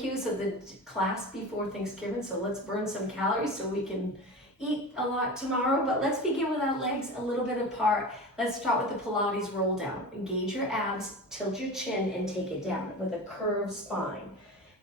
Of the class before Thanksgiving, so let's burn some calories so we can eat a lot tomorrow. But let's begin with our legs a little bit apart. Let's start with the Pilates roll down. Engage your abs, tilt your chin, and take it down with a curved spine.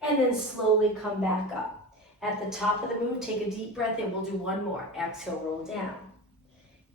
And then slowly come back up. At the top of the move, take a deep breath in. We'll do one more. Exhale, roll down.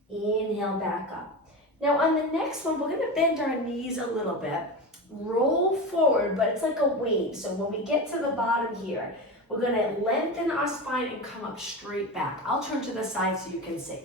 Inhale, back up. Now on the next one, we're gonna bend our knees a little bit. Roll forward, but it's like a wave. So when we get to the bottom here, we're gonna lengthen our spine and come up straight back. I'll turn to the side so you can see.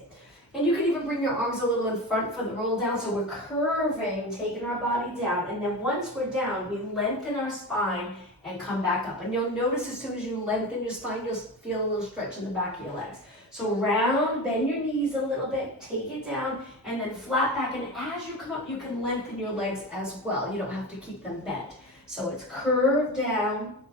And you can even bring your arms a little in front for the roll down. So we're curving, taking our body down. And then once we're down, we lengthen our spine and come back up. And you'll notice as soon as you lengthen your spine, you'll feel a little stretch in the back of your legs. So round, bend your knees a little bit, take it down, and then flat back. And as you come up, you can lengthen your legs as well. You don't have to keep them bent. So it's curved down,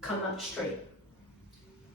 come up straight.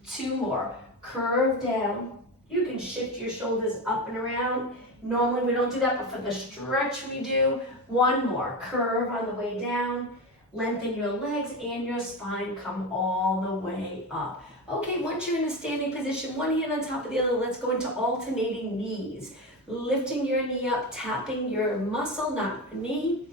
Two more, curve down. You can shift your shoulders up and around. Normally we don't do that, but for the stretch we do. One more, curve on the way down. Lengthen your legs and your spine, come all the way up. Okay, once you're in a standing position, one hand on top of the other, let's go into alternating knees. Lifting your knee up, tapping your muscle, not your knee.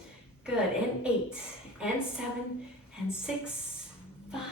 Good, and 8, and 7, and 6, 5,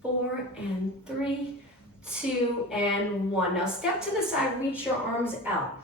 4, and 3, 2, and 1. Now step to the side, reach your arms out.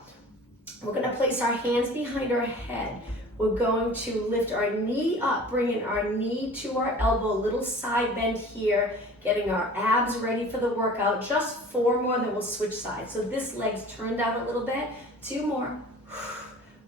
We're gonna place our hands behind our head. We're going to lift our knee up, bringing our knee to our elbow, little side bend here, getting our abs ready for the workout. Just 4 more, then we'll switch sides. So this leg's turned out a little bit. 2 more,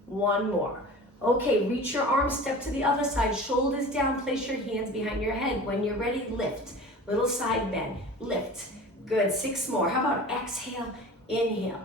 1 more. Okay, reach your arms, step to the other side, shoulders down, place your hands behind your head. When you're ready, lift. Little side bend, lift. Good, 6 more. How about exhale, inhale.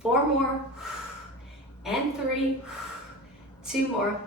4 more, and 3, 2 more,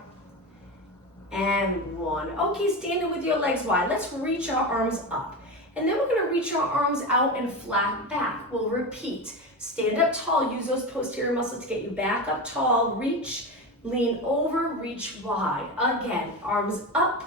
and 1. Okay, standing with your legs wide. Let's reach our arms up. And then we're gonna reach our arms out and flat back. We'll repeat. Stand up tall, use those posterior muscles to get you back up tall. Reach, lean over, reach wide. Again, arms up,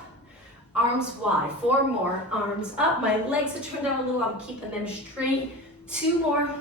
arms wide. 4 more, arms up. My legs are turned out a little, I'm keeping them straight. 2 more,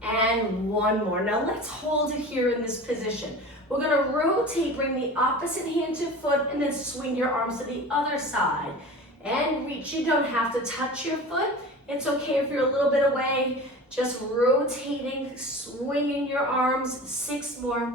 and 1 more. Now let's hold it here in this position. We're gonna rotate, bring the opposite hand to foot, and then swing your arms to the other side. And reach, you don't have to touch your foot. It's okay if you're a little bit away. Just rotating, swinging your arms. 6 more,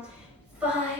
5,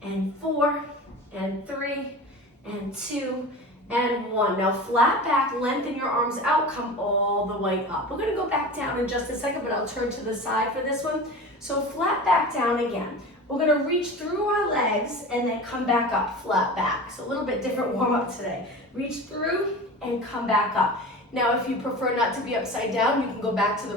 and 4, and 3, and 2, and 1. Now flat back, lengthen your arms out, come all the way up. We're gonna go back down in just a second, but I'll turn to the side for this one. So flat back down again. We're gonna reach through our legs and then come back up, flat back. So a little bit different warm up today. Reach through and come back up. Now if you prefer not to be upside down, you can go back to the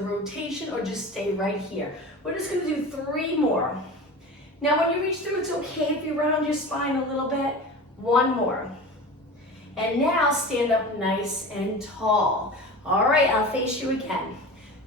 rotation or just stay right here. We're just gonna do 3 more. Now when you reach through, it's okay if you round your spine a little bit. 1 more. And now stand up nice and tall. All right, I'll face you again.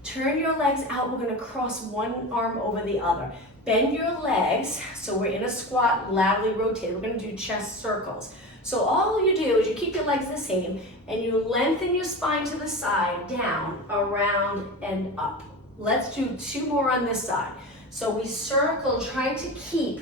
Turn your legs out. We're gonna cross one arm over the other. Bend your legs, so we're in a squat, laterally rotate. We're gonna do chest circles. So all you do is you keep your legs the same and you lengthen your spine to the side, down, around, and up. Let's do 2 more on this side. So we circle, trying to keep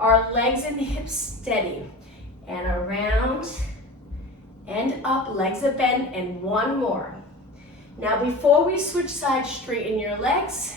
our legs and hips steady. And around and up, legs are bent, and 1 more. Now before we switch sides, straighten your legs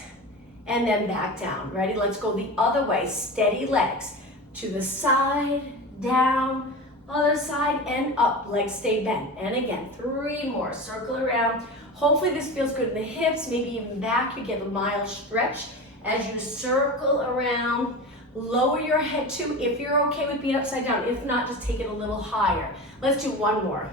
and then back down. Ready? Let's go the other way. Steady legs. To the side, down, other side, and up. Legs stay bent. And again, 3 more. Circle around. Hopefully this feels good in the hips, maybe even back. You get a mild stretch as you circle around. Lower your head too if you're okay with being upside down. If not, just take it a little higher. Let's do 1 more.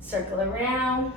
Circle around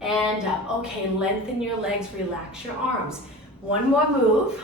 and up. Okay, lengthen your legs, relax your arms. 1 more move.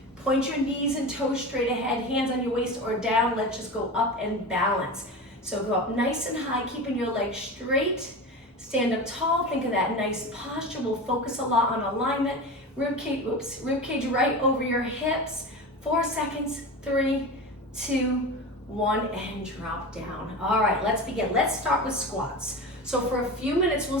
Point your knees and toes straight ahead, hands on your waist or down. Let's just go up and balance. So go up nice and high, keeping your legs straight. Stand up tall, think of that nice posture. We'll focus a lot on alignment. Rib cage right over your hips. 4 seconds, 3, 2, 1, and drop down. All right, let's begin. Let's start with squats. So for a few minutes, we'll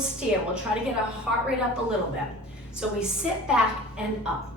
stand. We'll try to get our heart rate up a little bit. So we sit back and up.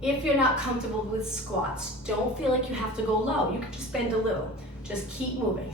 If you're not comfortable with squats, don't feel like you have to go low. You can just bend a little. Just keep moving.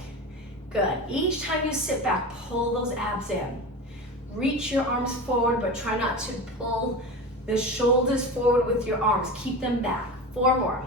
Good. Each time you sit back, pull those abs in. Reach your arms forward, but try not to pull the shoulders forward with your arms. Keep them back. 4 more.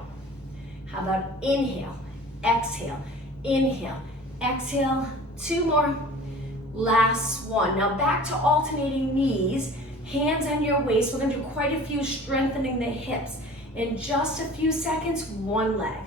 How about inhale, exhale, inhale, exhale. 2 more. Last one. Now back to alternating knees, hands on your waist. We're gonna do quite a few strengthening the hips. In just a few seconds, 1 leg.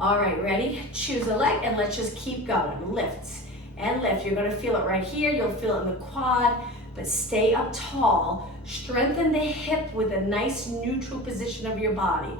All right, ready? Choose a leg and let's just keep going. Lift and lift. You're gonna feel it right here. You'll feel it in the quad, but stay up tall. Strengthen the hip with a nice neutral position of your body.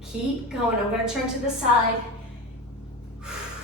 Keep going. I'm gonna turn to the side.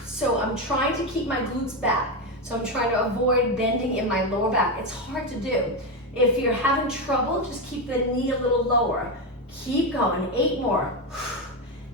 So I'm trying to keep my glutes back. So I'm trying to avoid bending in my lower back. It's hard to do. If you're having trouble, just keep the knee a little lower. Keep going. 8 more.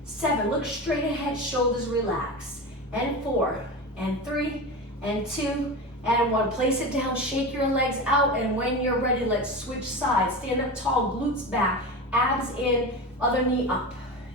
7, look straight ahead, shoulders relax. And 4, and 3, and 2, and 1. Place it down, shake your legs out, and when you're ready, let's switch sides. Stand up tall, glutes back, abs in, other knee up,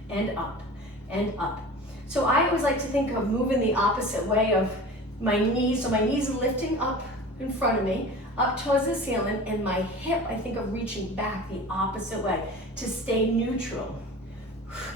and up, and up. So I always like to think of moving the opposite way of my knees. So my knees are lifting up in front of me, up towards the ceiling, and my hip, I think of reaching back the opposite way to stay neutral.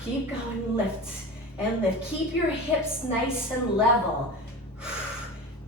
Keep going, lift and lift. Keep your hips nice and level.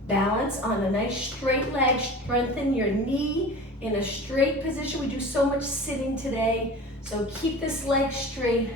Balance on a nice straight leg. Strengthen your knee in a straight position. We do so much sitting today, so keep this leg straight.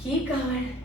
Keep going.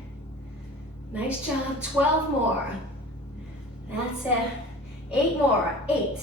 Nice job. 12 more. That's it. 8 more. 8,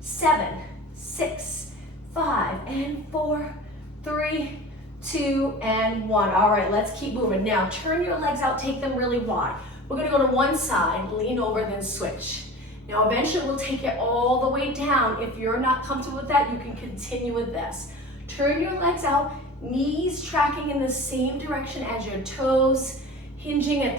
7, 6, 5, and 4, 3, 2, and 1. All right, let's keep moving. Now, turn your legs out, take them really wide. We're gonna go to one side, lean over, then switch. Now, eventually we'll take it all the way down. If you're not comfortable with that, you can continue with this. Turn your legs out, knees tracking in the same direction as your toes, hinging at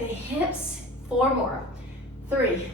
the hips. 4 more. 3,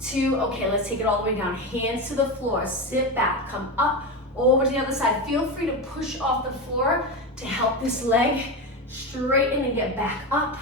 2, okay, let's take it all the way down. Hands to the floor, sit back, come up, over to the other side. Feel free to push off the floor to help this leg straighten and get back up.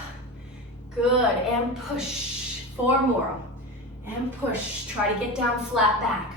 Good, and push. 4 more, and push. Try to get down flat back.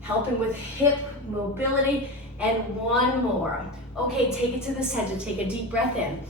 Helping with hip mobility, and 1 more. Okay, take it to the center. Take a deep breath in.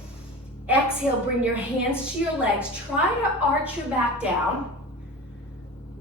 Exhale, bring your hands to your legs. Try to arch your back down.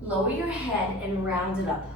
Lower your head and round it up.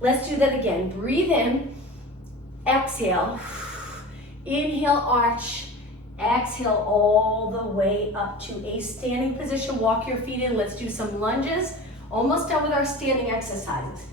Let's do that again. Breathe in, exhale. Inhale, arch. Exhale all the way up to a standing position. Walk your feet in. Let's do some lunges. Almost done with our standing exercises.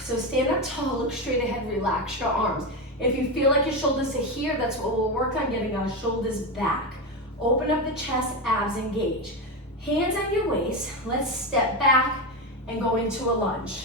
So stand up tall, look straight ahead, relax your arms. If you feel like your shoulders are here, that's what we'll work on, getting our shoulders back. Open up the chest, abs engage. Hands on your waist. Let's step back and go into a lunge.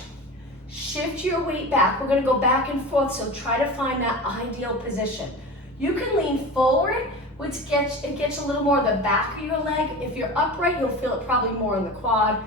Shift your weight back. We're gonna go back and forth, so try to find that ideal position. You can lean forward, which gets a little more of the back of your leg. If you're upright, you'll feel it probably more in the quad.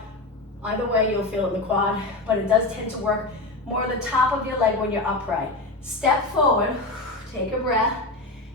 Either way, you'll feel it in the quad, but it does tend to work more the top of your leg when you're upright. Step forward, take a breath,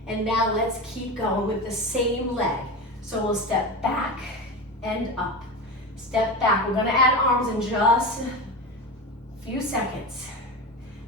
and now let's keep going with the same leg. So we'll step back and up. Step back. We're gonna add arms in just a few seconds.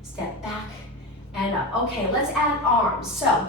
Step back and up. Okay, let's add arms. So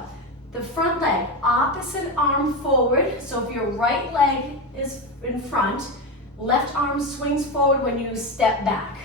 the front leg, opposite arm forward. So if your right leg is in front, left arm swings forward when you step back.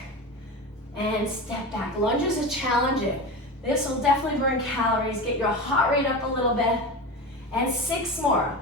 And step back. Lunges are challenging. This will definitely burn calories, get your heart rate up a little bit. And 6 more.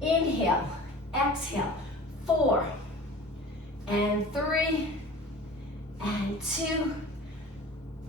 Inhale, exhale. 4, and 3, and 2,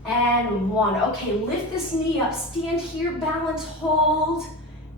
and 1. Okay, lift this knee up. Stand here, balance, hold,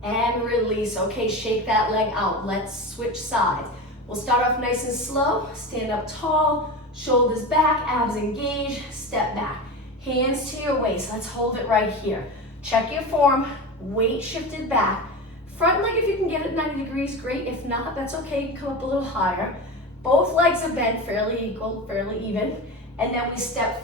and release. Okay, shake that leg out. Let's switch sides. We'll start off nice and slow. Stand up tall, shoulders back, abs engage, step back. Hands to your waist. Let's hold it right here. Check your form. Weight shifted back. Front leg, if you can get it 90 degrees, great. If not, that's okay. You can come up a little higher. Both legs are bent fairly equal, fairly even. And then we step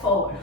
forward.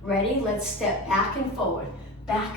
Ready? Let's step back and forward. Back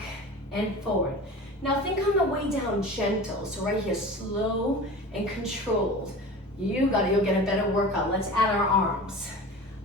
and forward. Now think on the way down gentle. So right here, slow and controlled. You'll get a better workout. Let's add our arms.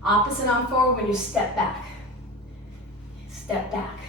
Opposite arm forward when you step back. Step back.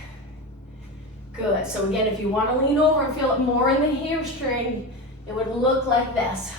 Good. So again, if you want to lean over and feel it more in the hamstring, it would look like this.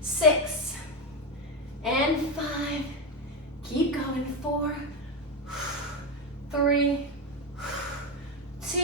6 and 5. Keep going. 4, 3, 2,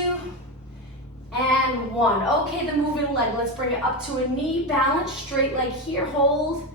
and 1. Okay, the moving leg. Let's bring it up to a knee. Balance, straight leg here. Hold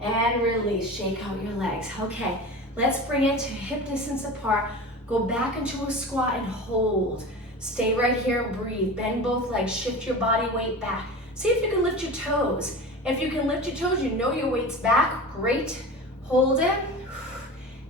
and release. Shake out your legs. Okay, let's bring it to hip distance apart. Go back into a squat and hold. Stay right here and breathe. Bend both legs. Shift your body weight back. See if you can lift your toes. If you can lift your toes, you know your weight's back. Great. Hold it.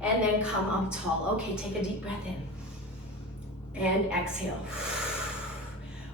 And then come up tall. Okay, take a deep breath in. And exhale.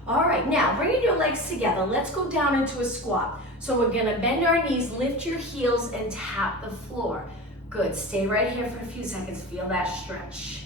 All right, now bringing your legs together, let's go down into a squat. So we're gonna bend our knees, lift your heels, and tap the floor. Good, stay right here for a few seconds. Feel that stretch.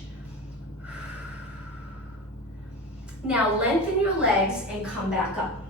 Now lengthen your legs and come back up.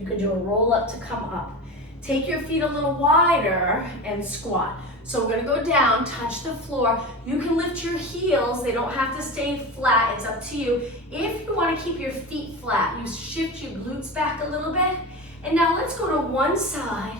You can do a roll up to come up. Take your feet a little wider and squat. So we're gonna go down, touch the floor. You can lift your heels. They don't have to stay flat, it's up to you. If you wanna keep your feet flat, you shift your glutes back a little bit. And now let's go to one side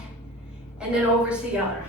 and then over to the other.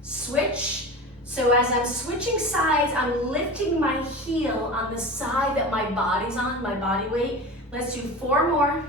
Switch. So as I'm switching sides, I'm lifting my heel on the side that my body's on, my body weight. Let's do 4 more.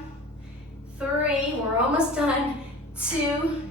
3, we're almost done. 2,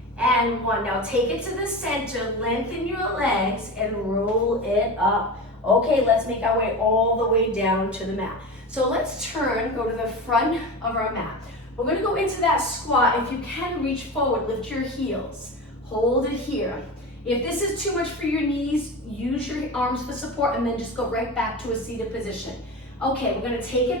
and 1. Now take it to the center, lengthen your legs, and roll it up. Okay, let's make our way all the way down to the mat. So let's turn, go to the front of our mat. We're gonna go into that squat. If you can, reach forward, lift your heels. Hold it here. If this is too much for your knees, use your arms for support and then just go right back to a seated position. Okay, we're gonna take it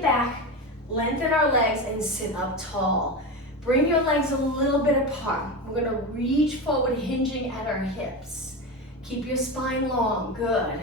back, lengthen our legs, and sit up tall. Bring your legs a little bit apart. We're gonna reach forward, hinging at our hips. Keep your spine long, good.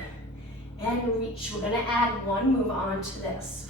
And reach. We're gonna add one move onto this.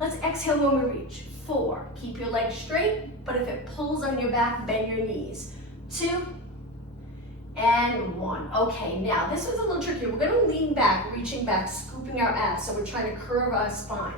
Let's exhale when we reach. 4, keep your legs straight, but if it pulls on your back, bend your knees. 2, and 1. Okay, now this was a little tricky. We're gonna lean back, reaching back, scooping our abs, so we're trying to curve our spine.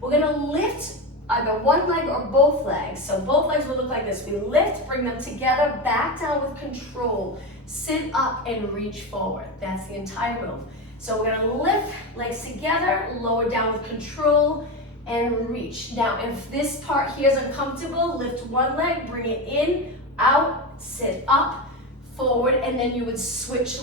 We're gonna lift either one leg or both legs. So both legs will look like this. We lift, bring them together, back down with control. Sit up and reach forward. That's the entire move. So we're gonna lift, legs together, lower down with control, and reach. Now, if this part here is uncomfortable, lift one leg, bring it in, out, sit up, forward, and then you would switch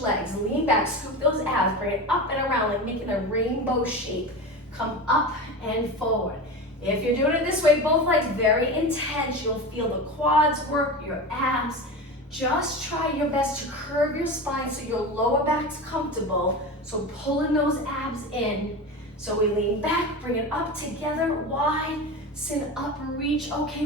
legs. Lean back, scoop those abs, bring it up and around, like making a rainbow shape. Come up and forward. If you're doing it this way, both legs very intense. You'll feel the quads work, your abs. Just try your best to curve your spine so your lower back's comfortable. So pulling those abs in. So we lean back, bring it up together, wide, sit up, reach. Okay,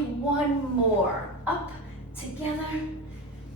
one more. Up, together,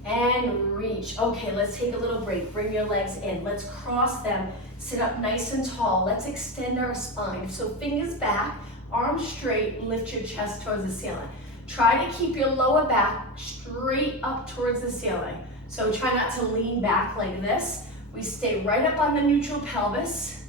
and reach. Okay, let's take a little break. Bring your legs in. Let's cross them. Sit up nice and tall. Let's extend our spine. So fingers back, arms straight, lift your chest towards the ceiling. Try to keep your lower back straight up towards the ceiling. So try not to lean back like this. We stay right up on the neutral pelvis.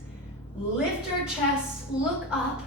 Lift our chest, look up,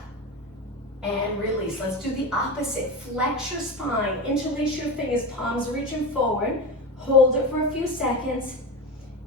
and release. Let's do the opposite. Flex your spine, interlace your fingers, palms reaching forward. Hold it for a few seconds,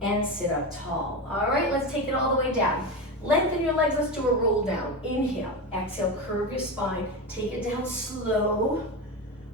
and sit up tall. All right, let's take it all the way down. Lengthen your legs, let's do a roll down. Inhale, exhale, curve your spine. Take it down slow.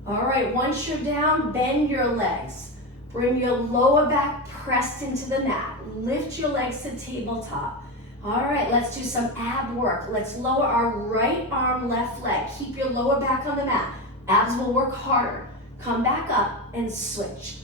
All right, once you're down, bend your legs. Bring your lower back pressed into the mat. Lift your legs to tabletop. All right, let's do some ab work. Let's lower our right arm, left leg. Keep your lower back on the mat. Abs will work harder. Come back up and switch.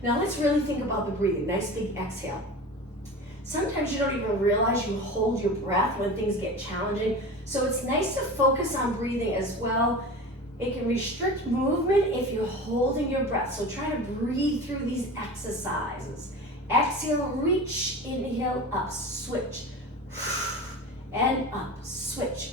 Now let's really think about the breathing. Nice big exhale. Sometimes you don't even realize you hold your breath when things get challenging. So it's nice to focus on breathing as well. It can restrict movement if you're holding your breath. So try to breathe through these exercises. Exhale, reach, inhale, up, switch. And up, switch.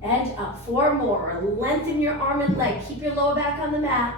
And up, 4 more. Lengthen your arm and leg. Keep your lower back on the mat.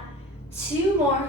2 more.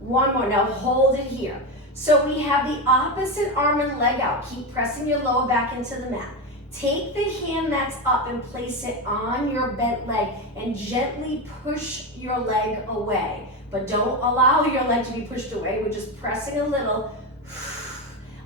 1 more. Now hold it here. So we have the opposite arm and leg out. Keep pressing your lower back into the mat. Take the hand that's up and place it on your bent leg and gently push your leg away. But don't allow your leg to be pushed away. We're just pressing a little.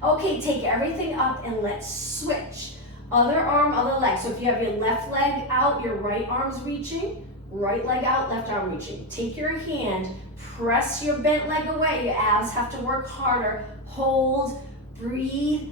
Okay, take everything up and let's switch. Other arm, other leg. So if you have your left leg out, your right arm's reaching. Right leg out, left arm reaching. Take your hand, press your bent leg away. Your abs have to work harder. Hold, breathe,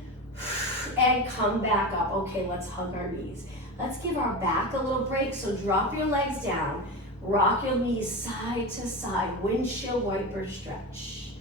and come back up. Okay, let's hug our knees. Let's give our back a little break. So drop your legs down. Rock your knees side to side. Windshield wiper stretch.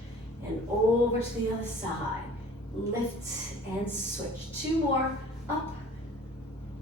And over to the other side. Lift and switch. 2 more. Up.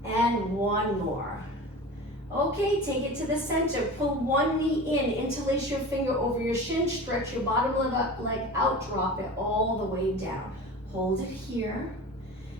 And 1 more. Okay, take it to the center. Pull one knee in, interlace your finger over your shin, stretch your bottom leg out, drop it all the way down. Hold it here.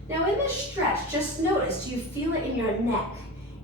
Now in this stretch, just notice, do you feel it in your neck?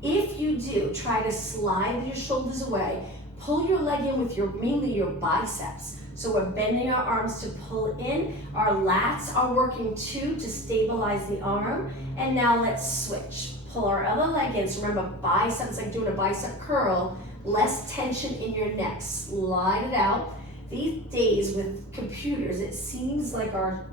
If you do, try to slide your shoulders away. Pull your leg in with mainly your biceps. So we're bending our arms to pull in. Our lats are working too to stabilize the arm. And now let's switch. Pull our other leg in. So remember, biceps, like doing a bicep curl, less tension in your neck. Slide it out. These days with computers, it seems like our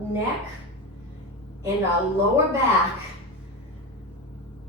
neck and our lower back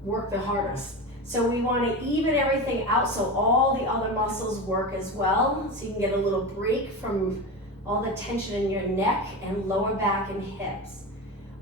work the hardest. So we want to even everything out so all the other muscles work as well. So you can get a little break from all the tension in your neck and lower back and hips.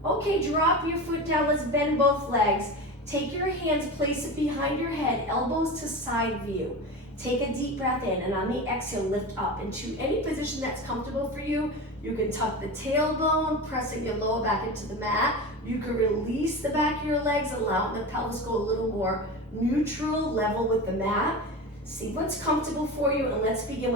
Okay, drop your foot down. Let's bend both legs. Take your hands, place it behind your head, elbows to side view. Take a deep breath in, and on the exhale, lift up into any position that's comfortable for you. You can tuck the tailbone, pressing your lower back into the mat. You can release the back of your legs, allowing the pelvis go a little more neutral, level with the mat. See what's comfortable for you, and let's begin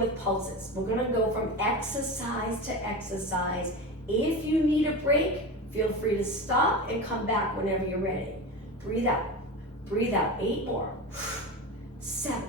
with pulses. We're gonna go from exercise to exercise. If you need a break, feel free to stop and come back whenever you're ready. Breathe out. Breathe out. 8 more. 7,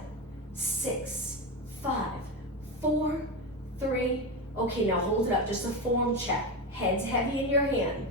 6, 5, 4, 3. Okay, now hold it up. Just a form check. Head's heavy in your hand.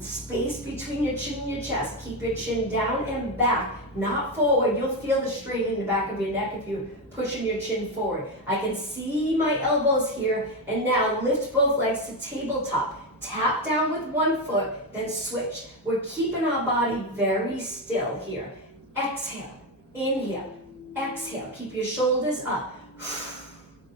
Space between your chin and your chest. Keep your chin down and back, not forward. You'll feel the strain in the back of your neck if you're pushing your chin forward. I can see my elbows here, and now lift both legs to tabletop. Tap down with one foot, then switch. We're keeping our body very still here. Exhale, inhale, exhale. Keep your shoulders up.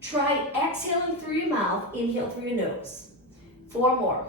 Try exhaling through your mouth, inhale through your nose. 4 more.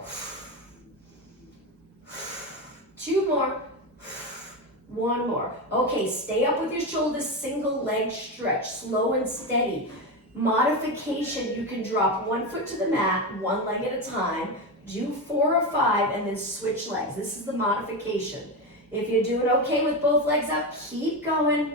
2 more. 1 more. Okay, stay up with your shoulders, single leg stretch, slow and steady. Modification, you can drop 1 foot to the mat, 1 leg at a time, do 4 or 5, and then switch legs. This is the modification. If you're doing okay with both legs up, keep going.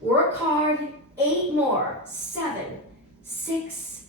Work hard. 8 more. 7, 6,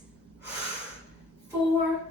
4,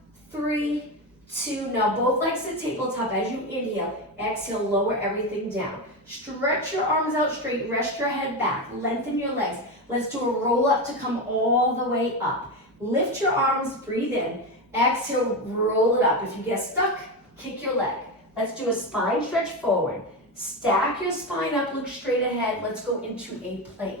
3, 2. Now both legs to tabletop as you inhale. Exhale, lower everything down. Stretch your arms out straight, rest your head back, lengthen your legs. Let's do a roll up to come all the way up. Lift your arms, breathe in. Exhale, roll it up. If you get stuck, kick your leg. Let's do a spine stretch forward. Stack your spine up, look straight ahead. Let's go into a plank.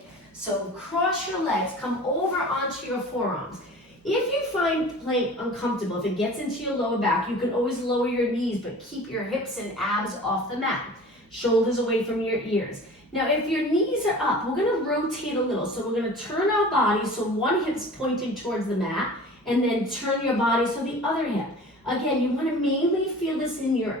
So cross your legs, come over onto your forearms. If you find plank uncomfortable, if it gets into your lower back, you can always lower your knees, but keep your hips and abs off the mat. Shoulders away from your ears. Now, if your knees are up, we're gonna rotate a little. So we're gonna turn our body so one hip's pointing towards the mat, and then turn your body so the other hip. Again, you wanna mainly feel this in your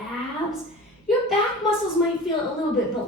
abs. Your back muscles might feel a little bit, but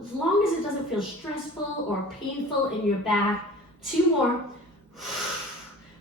as long as it doesn't feel stressful or painful in your back. 2 more.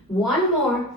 1 more.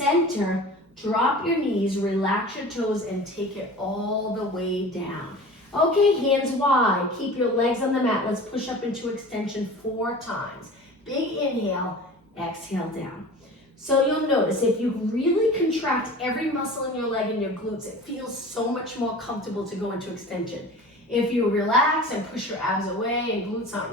center, drop your knees, relax your toes, and take it all the way down. Okay, hands wide. Keep your legs on the mat. Let's push up into extension 4 times. Big inhale, exhale down. So you'll notice if you really contract every muscle in your leg and your glutes, it feels so much more comfortable to go into extension. If you relax and push your abs away and glutes aren't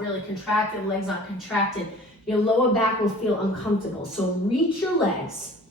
really contracted, legs aren't contracted, your lower back will feel uncomfortable. So reach your legs,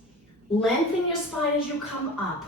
lengthen your spine as you come up,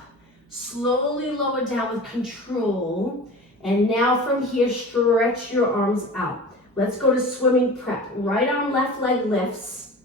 slowly lower down with control. And now from here, stretch your arms out. Let's go to swimming prep. Right arm, left leg lifts.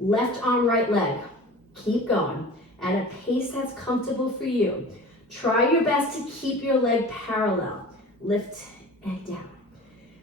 Left arm, right leg. Keep going at a pace that's comfortable for you. Try your best to keep your leg parallel. Lift and down.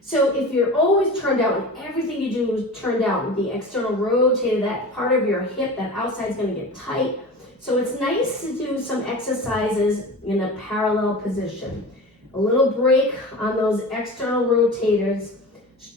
So if you're always turned out and everything you do is turned out, the external rotator, that part of your hip, that outside is going to get tight. So it's nice to do some exercises in a parallel position. A little break on those external rotators,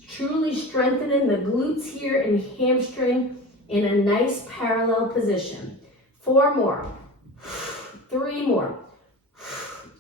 truly strengthening the glutes here and hamstring in a nice parallel position. 4 more, 3 more,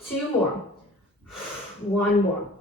2 more, 1 more.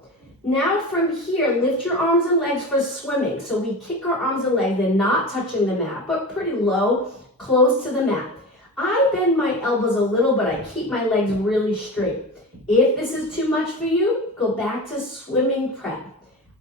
Now from here, lift your arms and legs for swimming. So we kick our arms and legs, they're not touching the mat, but pretty low, close to the mat. I bend my elbows a little, but I keep my legs really straight. If this is too much for you, go back to swimming prep.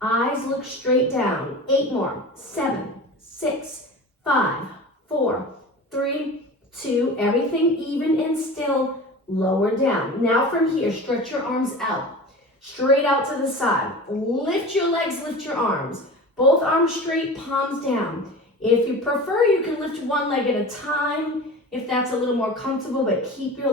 Eyes look straight down. 8 more, 7, 6, 5, 4, 3, 2, everything even and still, lower down. Now from here, stretch your arms out, straight out to the side. Lift your legs, lift your arms. Both arms straight, palms down. If you prefer, you can lift one leg at a time if that's a little more comfortable, but keep your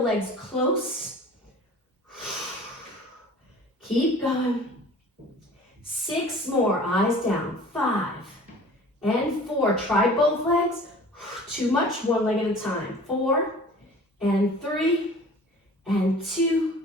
legs close. Keep going. 6 more, eyes down. 5 and 4. Try both legs. Too much, one leg at a time. 4 and 3 and 2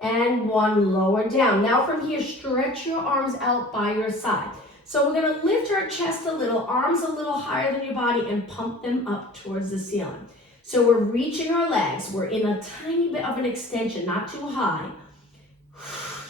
and 1. Lower down. Now from here, stretch your arms out by your side. So we're going to lift our chest a little, arms a little higher than your body, and pump them up towards the ceiling. So we're reaching our legs. We're in a tiny bit of an extension, not too high.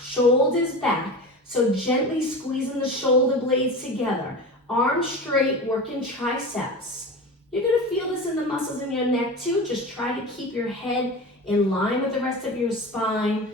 Shoulders back. So gently squeezing the shoulder blades together. Arms straight, working triceps. You're going to feel this in the muscles in your neck too. Just try to keep your head in line with the rest of your spine.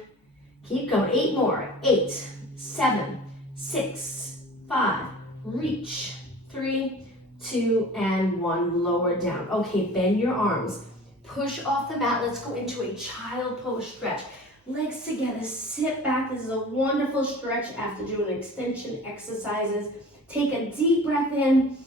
Keep going. 8 more. 8, 7, 6, 5. Reach. 3, 2, and 1. Lower down. Okay, bend your arms. Push off the mat. Let's go into a child pose stretch. Legs together. Sit back. This is a wonderful stretch after doing extension exercises. Take a deep breath in.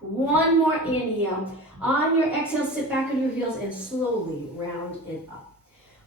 1 more inhale. On your exhale, sit back on your heels and slowly round it up.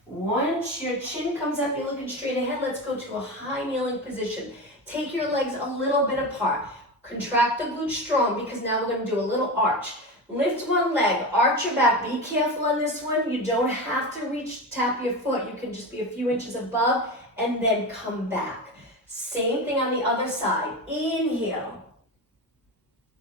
Once your chin comes up, you're looking straight ahead. Let's go to a high kneeling position. Take your legs a little bit apart. Contract the glutes strong because now we're going to do a little arch. Lift one leg, arch your back. Be careful on this one. You don't have to reach, tap your foot. You can just be a few inches above and then come back. Same thing on the other side. Inhale.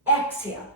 Exhale.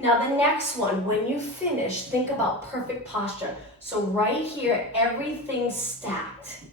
Now the next one, when you finish, think about perfect posture. So right here, everything's stacked.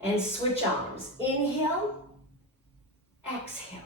And switch arms. Inhale. Exhale.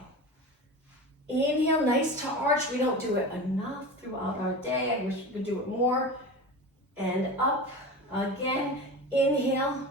Inhale, nice to arch. We don't do it enough throughout our day. I wish we could do it more. And up again. Inhale.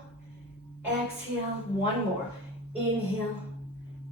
Exhale. 1 more. Inhale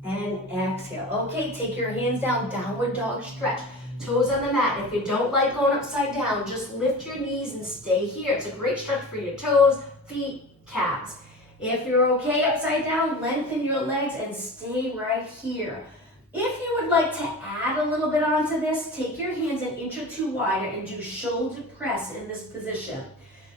and exhale. Okay, take your hands down, downward dog stretch. Toes on the mat. If you don't like going upside down, just lift your knees and stay here. It's a great stretch for your toes, feet, calves. If you're okay upside down, lengthen your legs and stay right here. If you would like to add a little bit onto this, take your hands an inch or 2 wider and do shoulder press in this position.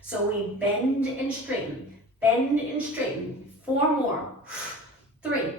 So we bend and straighten, bend and straighten. 4 more. 3,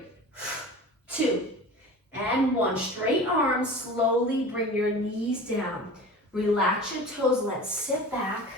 2, and 1. Straight arms, slowly bring your knees down. Relax your toes, let's sit back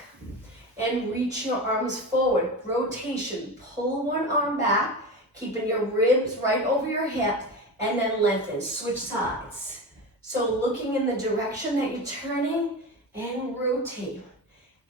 and reach your arms forward. Rotation, pull one arm back, keeping your ribs right over your hip, and then lengthen. Switch sides. So looking in the direction that you're turning and rotate.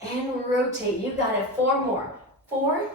And rotate. You got it. 4 more. 4,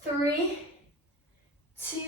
3, 2,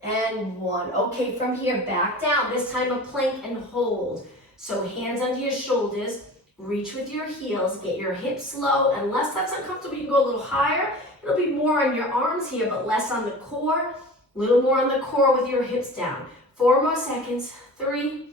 and 1. Okay, from here, back down. This time a plank and hold. So hands under your shoulders. Reach with your heels. Get your hips low. Unless that's uncomfortable, you can go a little higher. It'll be more on your arms here, but less on the core. A little more on the core with your hips down. 4 more seconds. 3,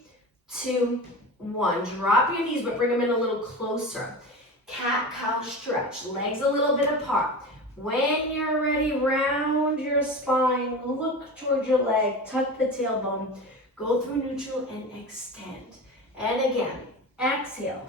2, 1. Drop your knees, but bring them in a little closer. Cat-cow stretch. Legs a little bit apart. When you're ready, round your spine. Look towards your leg. Tuck the tailbone. Go through neutral and extend. And again, exhale.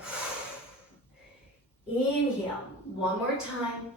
Inhale. One more time.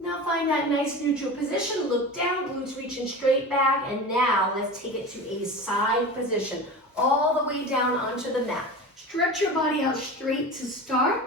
Now find that nice neutral position. Look down, glutes reaching straight back. And now let's take it to a side position. All the way down onto the mat. Stretch your body out straight to start.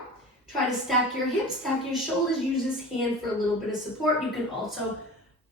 Try to stack your hips, stack your shoulders. Use this hand for a little bit of support. You can also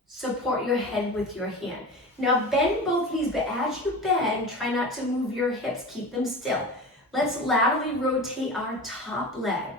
support your head with your hand. Now bend both knees, but as you bend, try not to move your hips. Keep them still. Let's laterally rotate our top leg.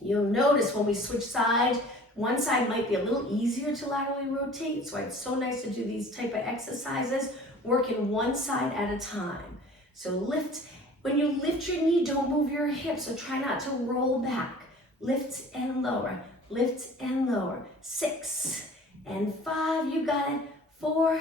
You'll notice when we switch sides, one side might be a little easier to laterally rotate. So it's so nice to do these type of exercises, working one side at a time. So lift. When you lift your knee, don't move your hips, so try not to roll back. Lift and lower, lift and lower. 6 and 5, you got it. 4,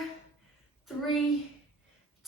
3,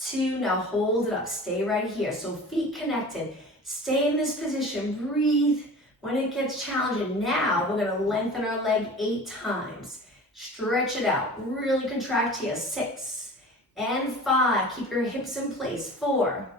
2, now hold it up, stay right here. So feet connected, stay in this position, breathe when it gets challenging. Now we're gonna lengthen our leg 8 times. Stretch it out, really contract here. 6 and 5, keep your hips in place. 4,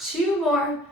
2 more,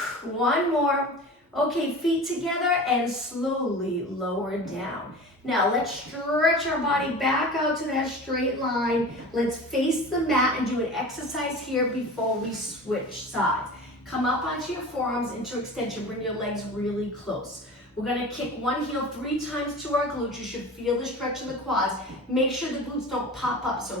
1 more. Okay, feet together and slowly lower down. Now let's stretch our body back out to that straight line. Let's face the mat and do an exercise here before we switch sides. Come up onto your forearms into extension. Bring your legs really close. We're gonna kick one heel 3 times to our glutes. You should feel the stretch in the quads. Make sure the glutes don't pop up, so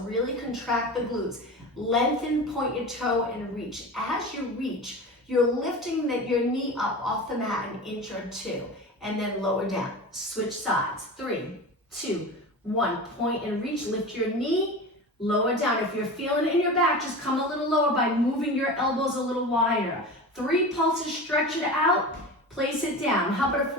really contract the glutes. Lengthen, point your toe, and reach. As you reach, you're lifting your knee up off the mat an inch or 2, and then lower down. Switch sides. 3, 2, 1. Point and reach. Lift your knee, lower down. If you're feeling it in your back, just come a little lower by moving your elbows a little wider. 3 pulses, stretch it out, place it down. How about if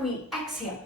we exhale?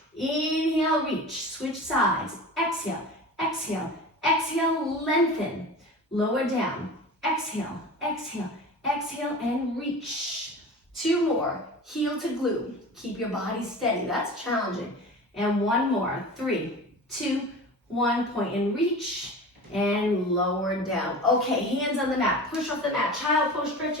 Inhale, reach. Switch sides. Exhale, exhale. Exhale, lengthen, lower down, exhale, exhale, exhale, and reach. 2 more, heel to glute. Keep your body steady, that's challenging. And 1 more, 3, 2, 1, point and reach, and lower down. Okay, hands on the mat, push off the mat, child pose stretch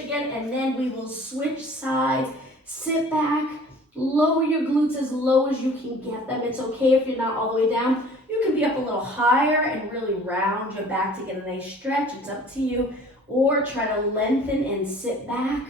again, and then we will switch sides, sit back, lower your glutes as low as you can get them. It's okay if you're not all the way down. You can be up a little higher and really round your back to get a nice stretch. It's up to you. Or try to lengthen and sit back.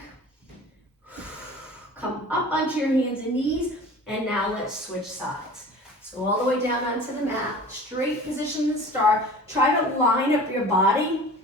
Come up onto your hands and knees. And now let's switch sides. So all the way down onto the mat. Straight position to start. Try to line up your body.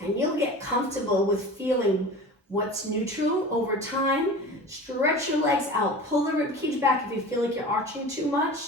And you'll get comfortable with feeling what's neutral over time. Stretch your legs out. Pull the rib cage back if you feel like you're arching too much.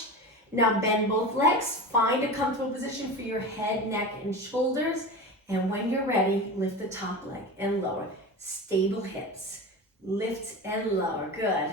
Now bend both legs, find a comfortable position for your head, neck, and shoulders. And when you're ready, lift the top leg and lower. Stable hips, lift and lower, good.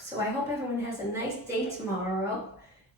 So I hope everyone has a nice day tomorrow,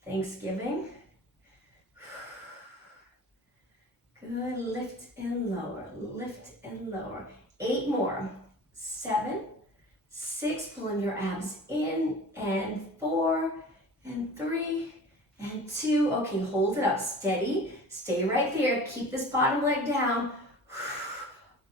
Thanksgiving. Good, lift and lower, lift and lower. 8 more, 7, 6, pulling your abs in, and 4, and 3, and 2. Okay, hold it up, steady. Stay right there. Keep this bottom leg down.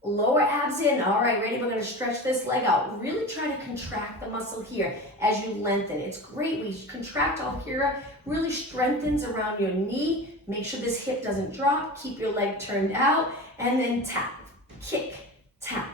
Lower abs in. All right, ready? We're gonna stretch this leg out. Really try to contract the muscle here as you lengthen. It's great. We contract all here. Really strengthens around your knee. Make sure this hip doesn't drop. Keep your leg turned out. And then tap, kick, tap,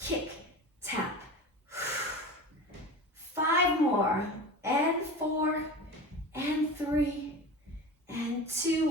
kick, tap. 5 more. And 4, and 3, and 2.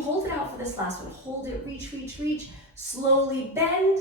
this last one. Hold it, reach, reach, reach. Slowly bend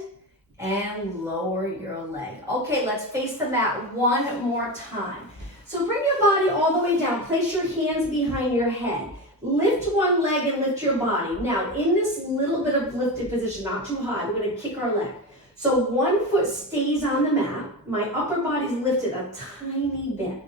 and lower your leg. Okay, let's face the mat one more time. So bring your body all the way down. Place your hands behind your head. Lift one leg and lift your body. Now, in this little bit of lifted position, not too high, we're gonna kick our leg. So one foot stays on the mat. My upper body's lifted a tiny bit.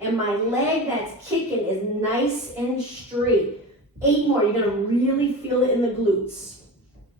And my leg that's kicking is nice and straight. 8 more, you're gonna really feel it in the glutes.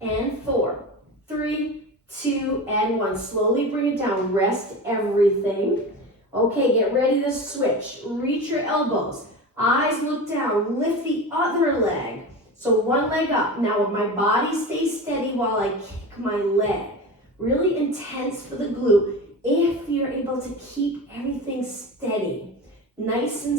And 4, 3, 2, and 1. Slowly bring it down, rest everything. Okay, get ready to switch. Reach your elbows, eyes look down, lift the other leg. So one leg up. Now my body stays steady while I kick my leg. Really intense for the glute. If you're able to keep everything steady, nice and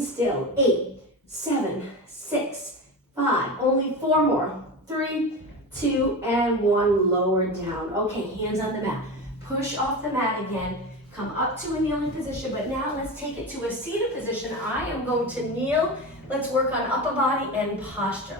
still. 8, 7, 6, 5, only 4 more. 3, 2, and 1, lower down. Okay, hands on the mat. Push off the mat again. Come up to a kneeling position, but now let's take it to a seated position. I am going to kneel. Let's work on upper body and posture.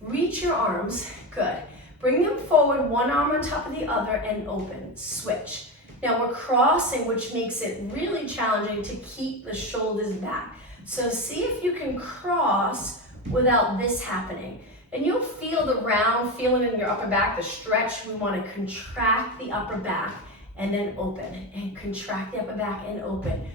Reach your arms, good. Bring them forward, one arm on top of the other, and open, switch. Now we're crossing, which makes it really challenging to keep the shoulders back. So see if you can cross without this happening. And you'll feel the round feeling in your upper back, the stretch. We want to contract the upper back and then open, and contract the upper back and open.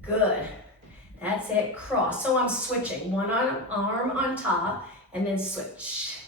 Good. That's it, cross. So I'm switching, one arm on top, and then switch,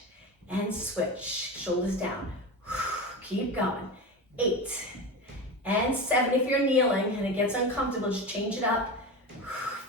and switch. Shoulders down. Keep going. 8, and 7. If you're kneeling and it gets uncomfortable, just change it up.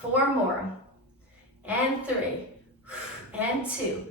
4 more, and 3, and 2,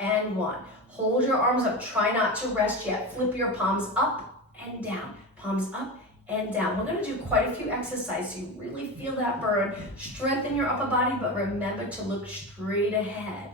and 1. Hold your arms up. Try not to rest yet. Flip your palms up and down. Palms up and down. We're going to do quite a few exercises so you really feel that burn. Strengthen your upper body, but remember to look straight ahead.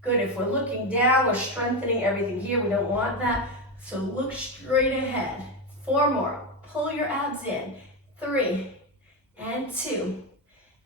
Good. If we're looking down, we're strengthening everything here. We don't want that. So look straight ahead. 4 more. Pull your abs in. 3, and 2,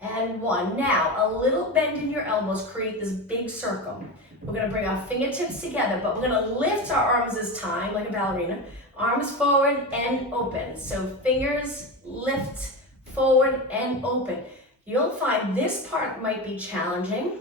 and 1. Now, a little bend in your elbows. Create this big circle. We're going to bring our fingertips together, but we're going to lift our arms this time like a ballerina. Arms forward and open. So fingers lift forward and open. You'll find this part might be challenging.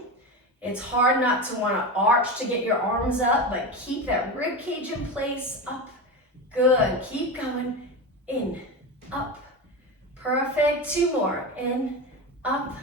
It's hard not to want to arch to get your arms up, but keep that rib cage in place. Up. Good. Keep going. In. Up. Perfect. 2 more. In. Up.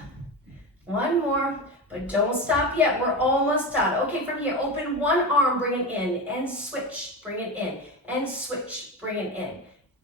1 more. But don't stop yet. We're almost done. Okay, from here, open one arm, bring it in, and switch, bring it in, and switch, bring it in.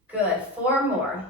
Good. 4 more.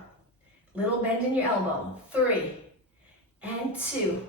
Little bend in your elbow. 3, and 2,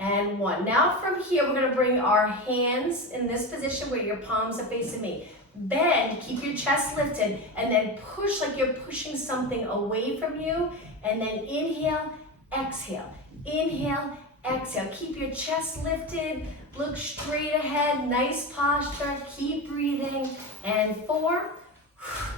and 1. Now from here, we're going to bring our hands in this position where your palms are facing me. Bend, keep your chest lifted, and then push like you're pushing something away from you. And then inhale, exhale. Inhale, exhale. Keep your chest lifted. Look straight ahead. Nice posture. Keep breathing. And 4,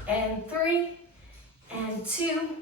and 3, and 2,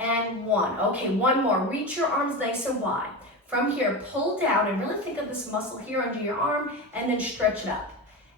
and 1. Okay, 1 more. Reach your arms nice and wide. From here, pull down and really think of this muscle here under your arm and then stretch it up.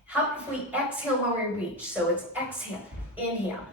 How about if we exhale when we reach? So it's exhale, inhale.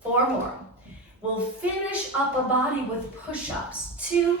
4 more. We'll finish upper body with push-ups. 2,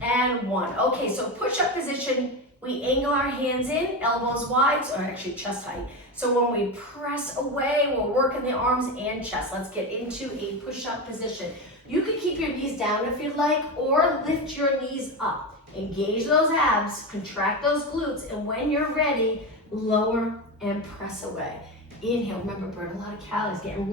and 1. Okay, so push-up position, we angle our hands in, elbows wide, or actually chest height. So when we press away, we're working the arms and chest. Let's get into a push-up position. You could keep your knees down if you'd like, or lift your knees up. Engage those abs, contract those glutes, and when you're ready, lower and press away. Inhale, remember, burn a lot of calories. Getting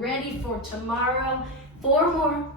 ready for tomorrow. 4 more.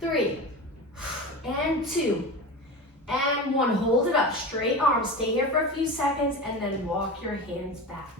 3, and 2, and 1. Hold it up, straight arms. Stay here for a few seconds and then walk your hands back.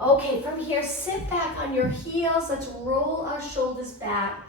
Okay, from here, sit back on your heels. Let's roll our shoulders back.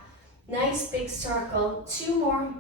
Nice big circle. 2 more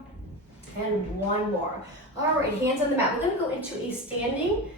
and 1 more. All right, hands on the mat. We're gonna go into a standing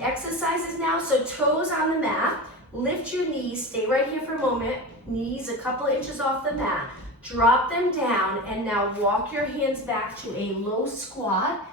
exercises now. So toes on the mat. Lift your knees, stay right here for a moment. Knees a couple inches off the mat. Drop them down and now walk your hands back to a low squat.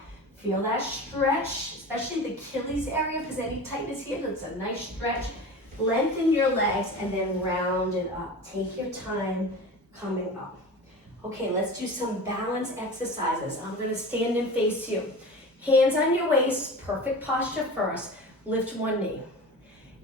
Feel that stretch, especially the Achilles area, because any tightness here, that's a nice stretch. Lengthen your legs and then round it up. Take your time coming up. Okay, let's do some balance exercises. I'm gonna stand and face you. Hands on your waist, perfect posture first. Lift one knee.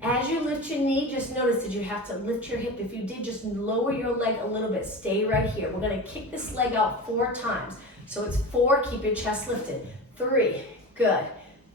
As you lift your knee, just notice that you have to lift your hip. If you did, just lower your leg a little bit. Stay right here. We're gonna kick this leg out 4 times. So it's 4, keep your chest lifted. 3, good.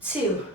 2,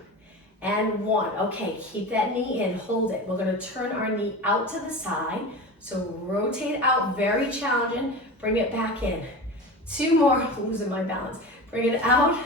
and 1. Okay, keep that knee in, hold it. We're gonna turn our knee out to the side. So rotate out, very challenging. Bring it back in. 2 more, I'm losing my balance. Bring it out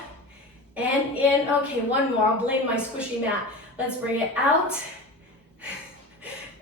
and in. Okay, 1 more, I'll blame my squishy mat. Let's bring it out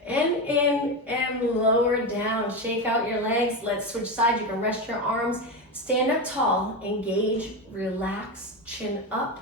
and in and lower down. Shake out your legs. Let's switch sides. You can rest your arms. Stand up tall, engage, relax, chin up,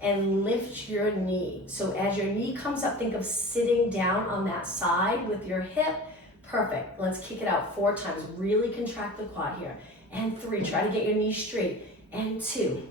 and lift your knee. So as your knee comes up, think of sitting down on that side with your hip. Perfect. Let's kick it out 4 times. Really contract the quad here. And 3, try to get your knee straight. And 2,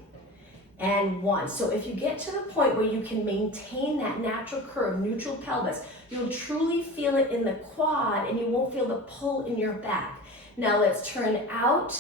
and 1. So if you get to the point where you can maintain that natural curve, neutral pelvis, you'll truly feel it in the quad and you won't feel the pull in your back. Now let's turn out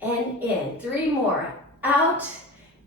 and in. 3 more. Out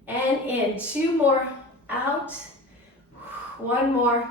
and in. 2 more. Out. 1 more.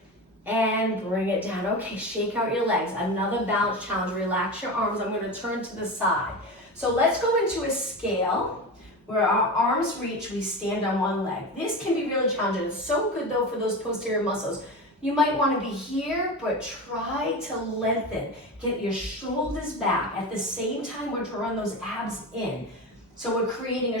And bring it down. Okay, shake out your legs. Another balance challenge. Relax your arms. I'm going to turn to the side. So let's go into a scale where our arms reach. We stand on one leg. This can be really challenging. It's so good though for those posterior muscles. You might want to be here, but try to lengthen. Get your shoulders back. At the same time, we're drawing those abs in. So we're creating a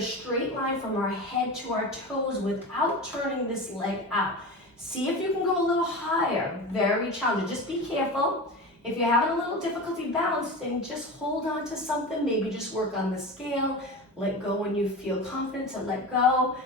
straight line from our head to our toes without turning this leg out. See if you can go a little higher. Very challenging. Just be careful. If you're having a little difficulty balancing, just hold on to something. Maybe just work on the scale. Let go when you feel confident to let go.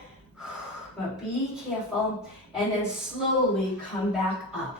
But be careful. And then slowly come back up.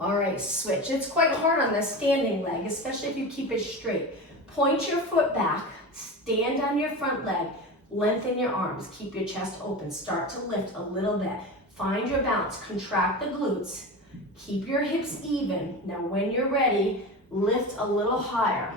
All right, switch. It's quite hard on the standing leg, especially if you keep it straight. Point your foot back. Stand on your front leg. Lengthen your arms. Keep your chest open. Start to lift a little bit. Find your balance. Contract the glutes. Keep your hips even. Now when you're ready, lift a little higher.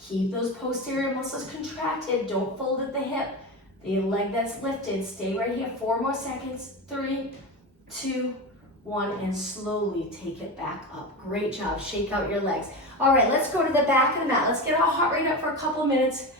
Keep those posterior muscles contracted. Don't fold at the hip. The leg that's lifted. Stay right here. 4 more seconds. 3, 2, 1, and slowly take it back up. Great job. Shake out your legs. All right, let's go to the back of the mat. Let's get our heart rate up for a couple minutes.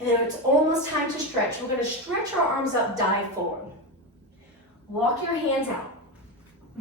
And then it's almost time to stretch. We're going to stretch our arms up, dive forward. Walk your hands out.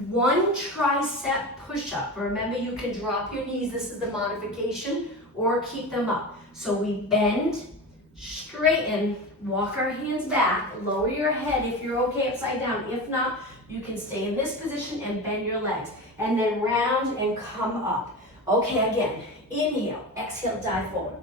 1 tricep push-up. Remember, you can drop your knees. This is the modification, or keep them up. So we bend, straighten, walk our hands back, lower your head if you're okay upside down. If not, you can stay in this position and bend your legs. And then round and come up. Okay, again, inhale, exhale, dive forward.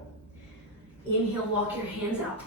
Inhale, walk your hands out.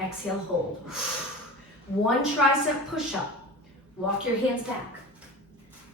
Exhale, hold. 1 tricep push-up. Walk your hands back.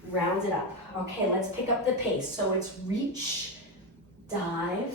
Round it up. Okay, let's pick up the pace. So it's reach, dive,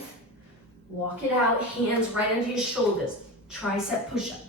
walk it out, hands right under your shoulders. Tricep push-up.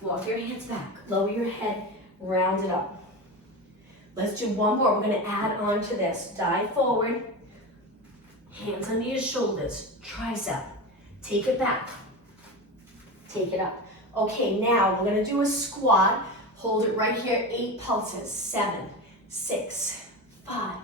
Walk your hands back. Lower your head, round it up. Let's do 1 more. We're going to add on to this. Dive forward. Hands under your shoulders. Tricep. Take it back. Take it up. Okay, now we're going to do a squat. Hold it right here. 8 pulses. 7, 6, 5,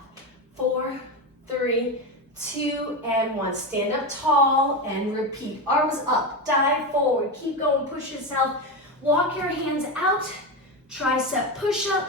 4, 3, 2, and 1. Stand up tall and repeat. Arms up. Dive forward. Keep going. Push yourself. Walk your hands out. Tricep push-up.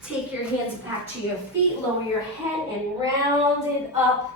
Take your hands back to your feet. Lower your head and round it up.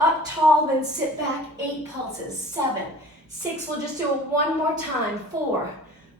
Up tall, then sit back. 8 pulses. 7, 6. We'll just do it 1 more time. 4,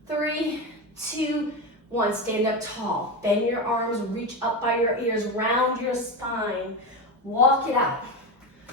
3, 2, 1. Stand up tall. Bend your arms. Reach up by your ears. Round your spine. Walk it out.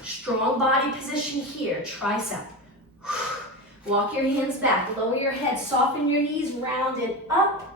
Strong body position here. Tricep. Walk your hands back. Lower your head. Soften your knees. Round it up.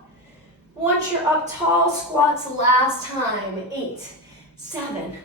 Once you're up tall, squats last time. 8, 7,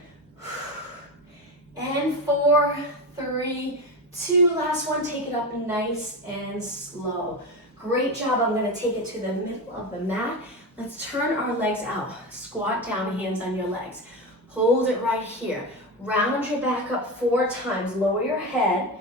and 4, 3, 2, last one, take it up nice and slow. Great job. I'm going to take it to the middle of the mat. Let's turn our legs out. Squat down, hands on your legs. Hold it right here. Round your back up 4 times. Lower your head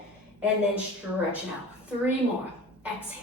and then stretch it out. 3 more. Exhale.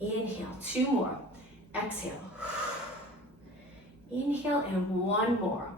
Inhale. 2 more. Exhale. Inhale and 1 more.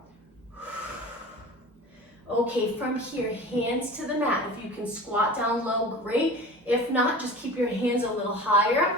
Okay, from here, hands to the mat. If you can squat down low, great. If not, just keep your hands a little higher.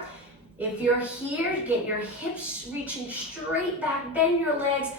If you're here, get your hips reaching straight back, bend your legs,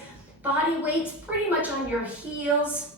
body weight's pretty much on your heels.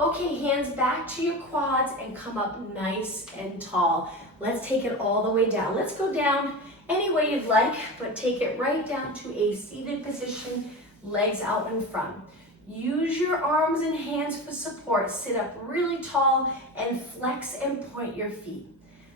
Okay, hands back to your quads and come up nice and tall. Let's take it all the way down. Let's go down any way you'd like, but take it right down to a seated position, legs out in front. Use your arms and hands for support. Sit up really tall and flex and point your feet.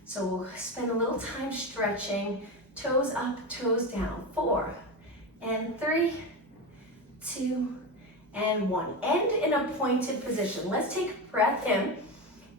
So we'll spend a little time stretching. Toes up, toes down. 4 and 3, 2 and 1. End in a pointed position. Let's take a breath in.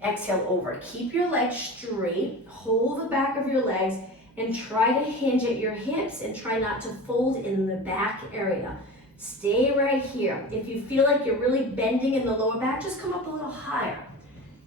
Exhale over. Keep your legs straight. Hold the back of your legs and try to hinge at your hips and try not to fold in the back area. Stay right here. If you feel like you're really bending in the lower back, just come up a little higher.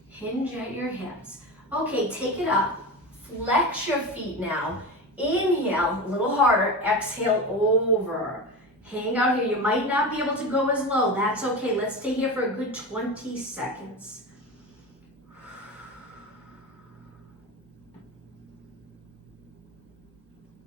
Hinge at your hips. Okay, take it up. Flex your feet now. Inhale, a little harder. Exhale over. Hang out here. You might not be able to go as low. That's okay. Let's stay here for a good 20 seconds.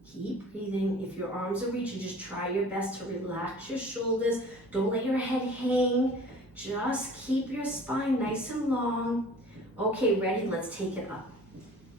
Keep breathing. If your arms are reaching, just try your best to relax your shoulders. Don't let your head hang. Just keep your spine nice and long. Okay, ready? Let's take it up.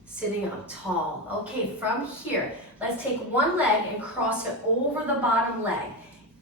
Sitting up tall. Okay, from here, let's take one leg and cross it over the bottom leg.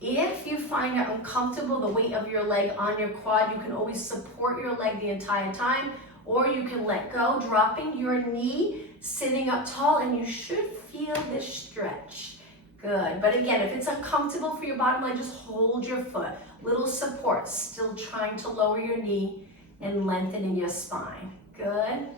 If you find it uncomfortable, the weight of your leg on your quad, you can always support your leg the entire time, or you can let go, dropping your knee, sitting up tall, and you should feel this stretch. Good, but again, if it's uncomfortable for your bottom leg, just hold your foot. Little support, still trying to lower your knee and lengthening your spine. Good.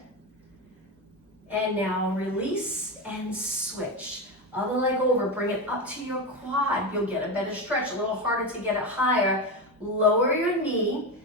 And now release and switch. Other leg over, bring it up to your quad. You'll get a better stretch, a little harder to get it higher. Lower your knee.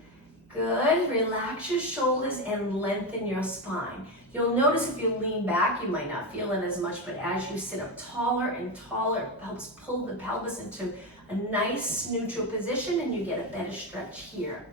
Good, relax your shoulders and lengthen your spine. You'll notice if you lean back, you might not feel it as much, but as you sit up taller and taller, it helps pull the pelvis into a nice neutral position and you get a better stretch here.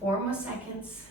4 more seconds.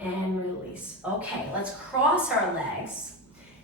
And release. Okay, let's cross our legs.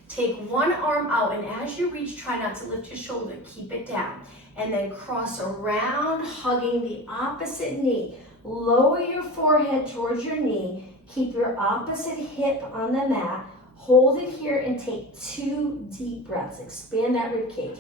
Take one arm out, and as you reach, try not to lift your shoulder. Keep it down. And then cross around, hugging the opposite knee. Lower your forehead towards your knee. Keep your opposite hip on the mat. Hold it here and take 2 deep breaths. Expand that rib cage.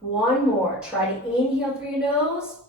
1 more. Try to inhale through your nose.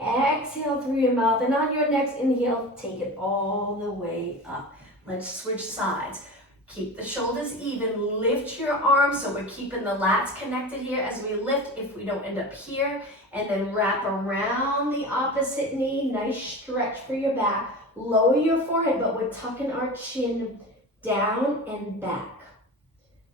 Exhale through your mouth, and on your next inhale, take it all the way up. Let's switch sides. Keep the shoulders even, lift your arms, so we're keeping the lats connected here as we lift if we don't end up here, and then wrap around the opposite knee, nice stretch for your back. Lower your forehead, but we're tucking our chin down and back.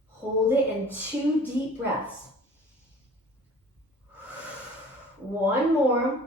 Hold it in 2 deep breaths. 1 more.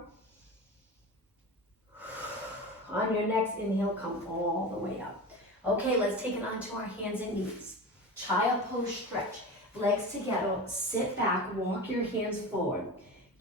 On your next inhale, come all the way up. Okay, let's take it onto our hands and knees. Child pose stretch. Legs together, sit back, walk your hands forward.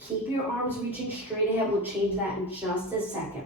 Keep your arms reaching straight ahead. We'll change that in just a second.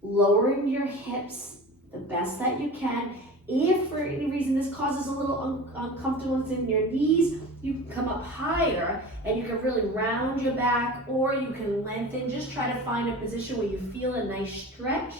Lowering your hips the best that you can. If for any reason this causes a little uncomfortableness in your knees, you can come up higher and you can really round your back, or you can lengthen. Just try to find a position where you feel a nice stretch.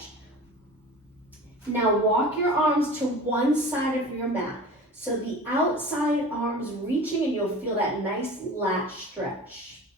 Now walk your arms to one side of your mat. So the outside arms reaching, and you'll feel that nice lat stretch.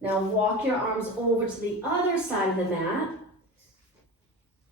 Now walk your arms over to the other side of the mat.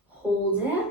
Hold it.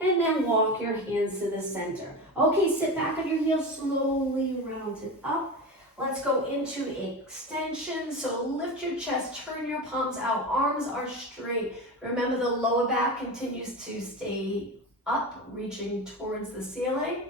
And then walk your hands to the center. Okay, sit back on your heels, slowly round it up. Let's go into extension. So lift your chest, turn your palms out, arms are straight. Remember the lower back continues to stay up, reaching towards the ceiling.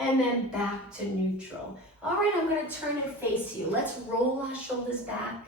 And then back to neutral. All right, I'm gonna turn and face you. Let's roll our shoulders back.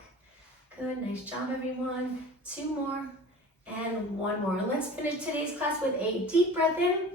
Good, nice job everyone. 2 more and 1 more. And let's finish today's class with a deep breath in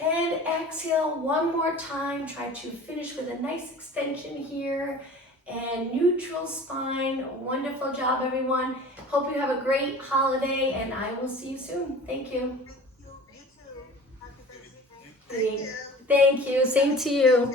and exhale 1 more time. Try to finish with a nice extension here and neutral spine. Wonderful job everyone. Hope you have a great holiday and I will see you soon. Thank you. You too. Happy Thanksgiving. Thank you. Thank you, same to you.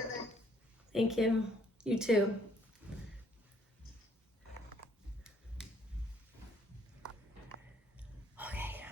Thank you, you too. Okay.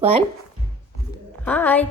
Glenn? Hi.